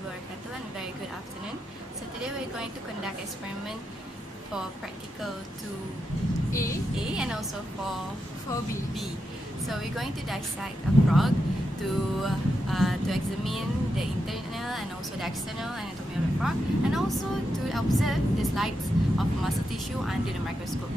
wabarakatuh, and a very good afternoon. So today we're going to conduct experiment for practical 2A and also for B. So we're going to dissect a frog to examine the internal and also the external anatomy of the frog, and also to observe the slides of muscle tissue under the microscope.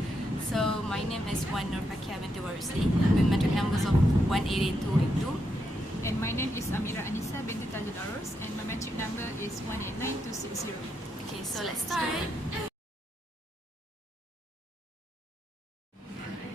So my name is Wan Nur Fakia binti Warusli with metric numbers of 188282. And my name is Amira Anissa binti Tajul Arus, and my metric number is 189260. Okay, so let's start.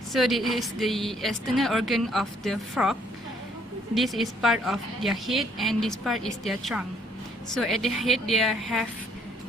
So this is the external organ of the frog. This is part of their head, and this part is their trunk. So at the head they have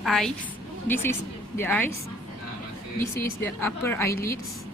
eyes. This is the eyes. This is the upper eyelids.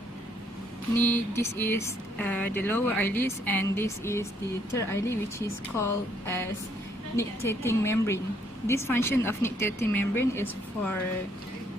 This is the lower eyelids, and this is the third eyelid, which is called as nictitating membrane. This function of nictitating membrane is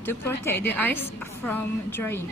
to protect the eyes from drying.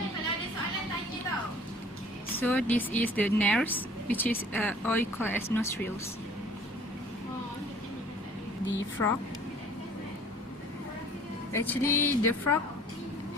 So this is the nares, which is all called as nostrils. The frog. Actually, the frog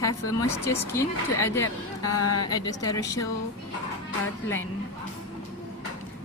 have a moisture skin to adapt at the terrestrial land.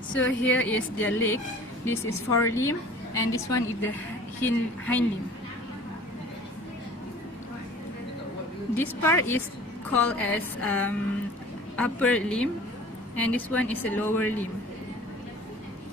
So here is the leg. This is forelimb, and this one is the hind limb. This part is called as upper limb, and this one is a lower limb.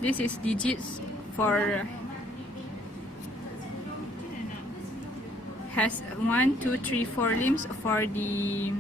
This is digits for has 1, 2, 3, 4 limbs for the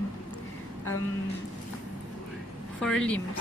4 limbs.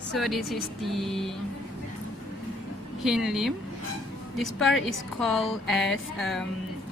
So this is the hind limb. This part is called as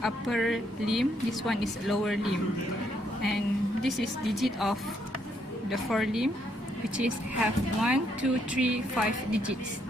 upper limb. This one is lower limb, and this is digit of the forelimb, which is have 1, 2, 3, 5 digits.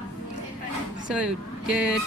So the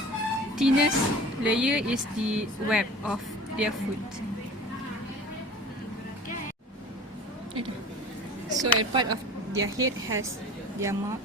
thinnest layer is the web of their foot. Okay. So a part of their head has their mouth.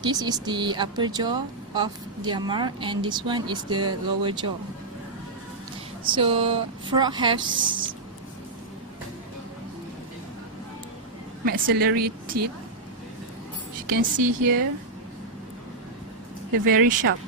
This is the upper jaw of their mouth, and this one is the lower jaw. So frog has maxillary teeth. You can see here, they're very sharp.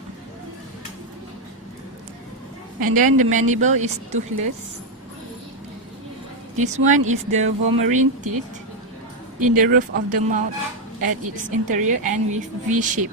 And then the mandible is toothless. This one is the vomerine teeth in the roof of the mouth at its interior and with V shape.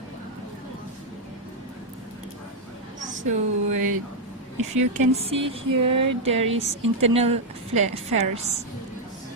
So if you can see here, there is internal flares,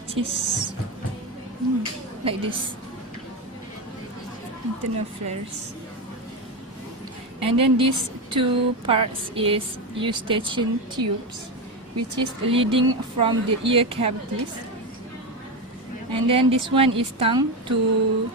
which is like this, internal flares. And then these two parts is eustachian tubes, which is leading from the ear cavities. And then this one is tongue to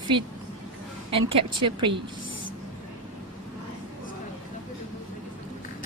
feed and capture prey.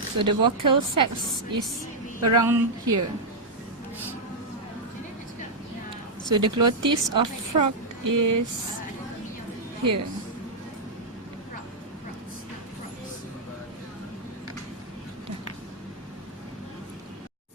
So the vocal sacs is around here. So the glottis of frog is here.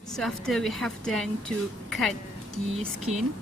So after we have done to cut the skin,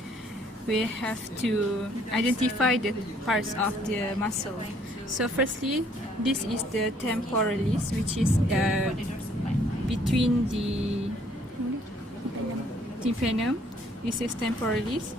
we have to identify the parts of the muscle. So firstly, this is the temporalis, which is between the tympanum. This is temporalis,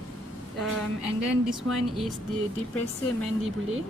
and then this one is the depressor mandibulae.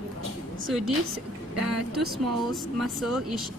So these two small muscle is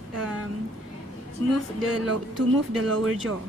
move the lower jaw.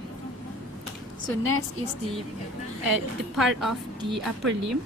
So next is the part of the upper limb.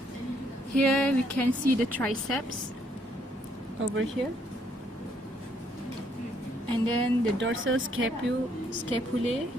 Here we can see the triceps over here, and then the dorsal scapulae,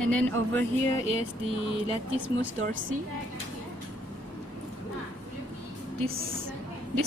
and then over here is the latissimus dorsi. This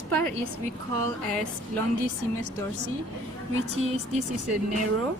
part is we call as longissimus dorsi, which is this is a narrow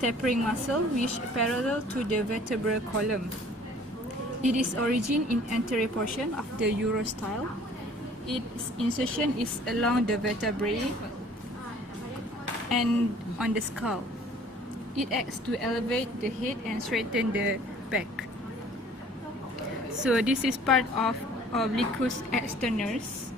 tapering muscle which parallel to the vertebral column. It is origin in anterior portion of the urostyle, its insertion is along the vertebrae and on the skull. It acts to elevate the head and straighten the back. So this is part of obliquus externus.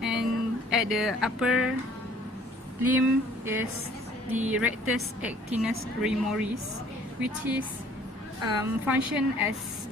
And at the upper limb is the rectus actinus remoris, which is function as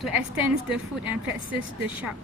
to extend the foot and flexes the shank.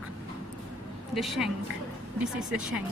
This is the shank.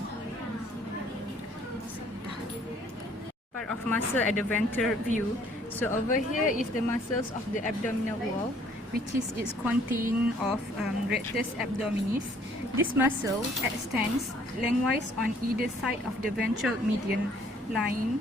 Part of muscle at the ventral view. So over here is the muscles of the abdominal wall, which is contained of rectus abdominis. This muscle extends lengthwise on either side of the ventral median line,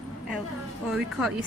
or we call it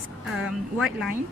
white line,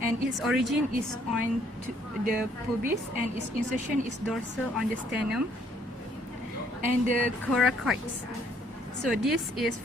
and its origin is on the pubis, and its insertion is dorsal on the sternum and the coracoids. So this is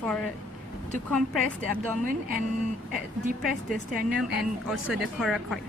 to compress the abdomen and depress the sternum and also the coracoid.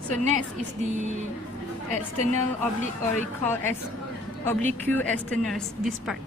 So next is the external oblique, or we call as oblique externus, this part.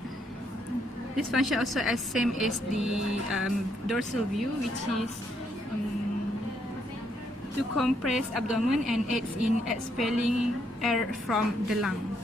This function also as same as the dorsal view, which is to compress abdomen and aids in expelling air from the lung.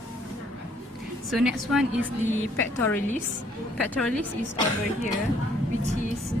So next one is the pectoralis. Pectoralis is over here, which is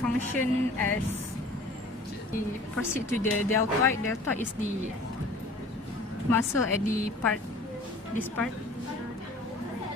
function as proceed to the deltoid. Deltoid is the muscle at this part,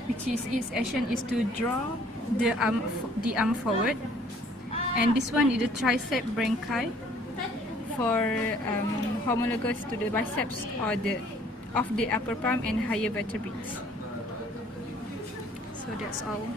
which is its action is to draw the arm forward, and this one is the tricep branchi for homologous to the biceps or of the upper palm and higher vertebrates. So that's all.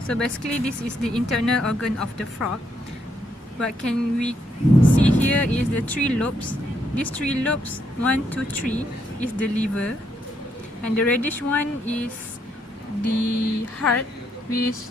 So basically this is the internal organ of the frog. What can we see here is the three lobes. These three lobes, 1, 2, 3, is the liver, and the reddish one is the heart, which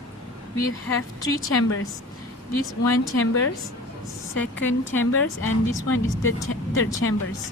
we have 3 chambers. This one chambers, second chambers, and this one is the third chambers.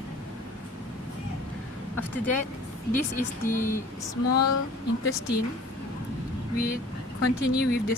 After that, this is the small intestine. We continue with the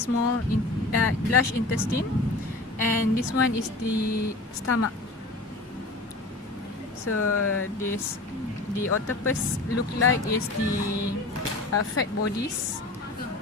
large intestine, and this one is the stomach. So the octopus look like is the fat bodies,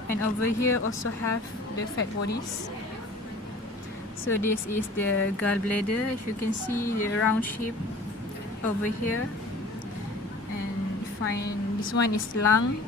and over here also have the fat bodies. So this is the gallbladder. If you can see the round shape over here, and find this one is lung,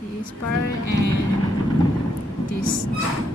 this part, and this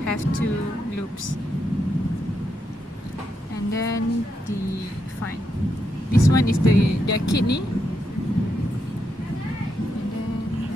have 2 lobes. And then this one is their kidney, and then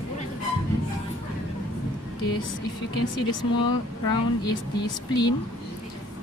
this, if you can see the small round, is the spleen,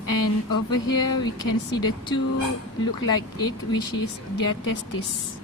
and over here we can see the 2 look like egg, which is their testis.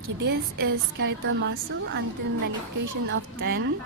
Okay, this is skeletal muscle under magnification of 10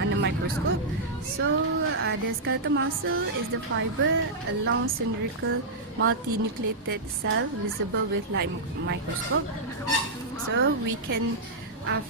under microscope. So the skeletal muscle is the fiber, a long cylindrical multinucleated cell visible with light microscope. So we can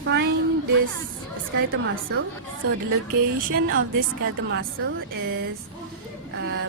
find this skeletal muscle. So the location of this skeletal muscle is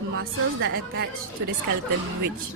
muscles that attach to the skeleton, which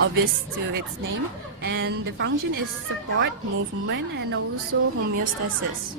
obvious to its name. and the function is support, movement, and also homeostasis.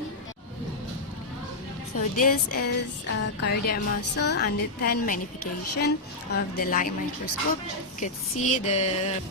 So this is a cardiac muscle under 10 magnification of the light microscope. You could see the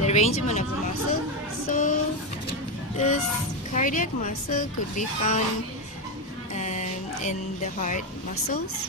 arrangement of the muscle. So this cardiac muscle could be found in the heart muscles,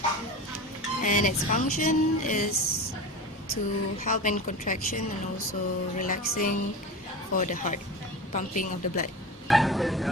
and its function is to help in contraction and also relaxing for the heart, pumping of the blood.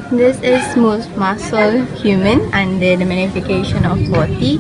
This is smooth muscle human under the magnification of 40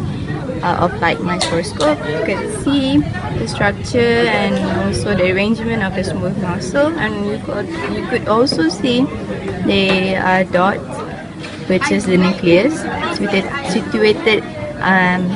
of light microscope. You can see the structure and also the arrangement of the smooth muscle, and you could also see the dot, which is the nucleus, situated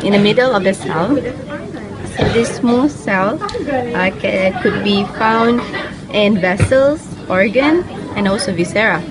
in the middle of the cell. So this smooth cell could be found in vessels, organ, and also viscera,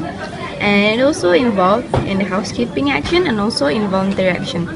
and also involved in the housekeeping action and also involuntary action.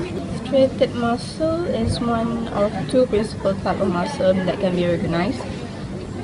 Striated muscle is one of two principal types of muscle that can be recognized,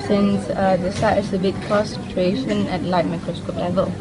since the site is a bit concentration at light microscope level.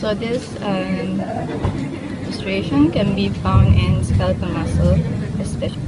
So this illustration can be found in skeletal muscle, especially.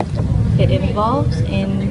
It involves in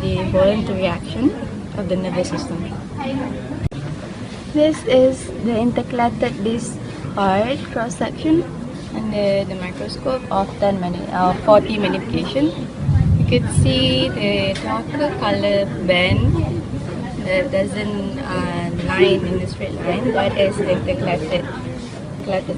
the voluntary action of the nervous system. This is the intercalated disc part cross section under the microscope of 40 magnification. You could see the darker color band that doesn't line in the straight line. That is the intercalated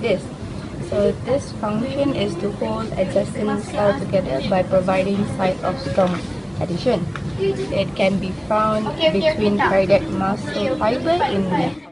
disc. So this function is to hold adjacent cells together by providing site of strong adhesion. It can be found between cardiac muscle fiber in the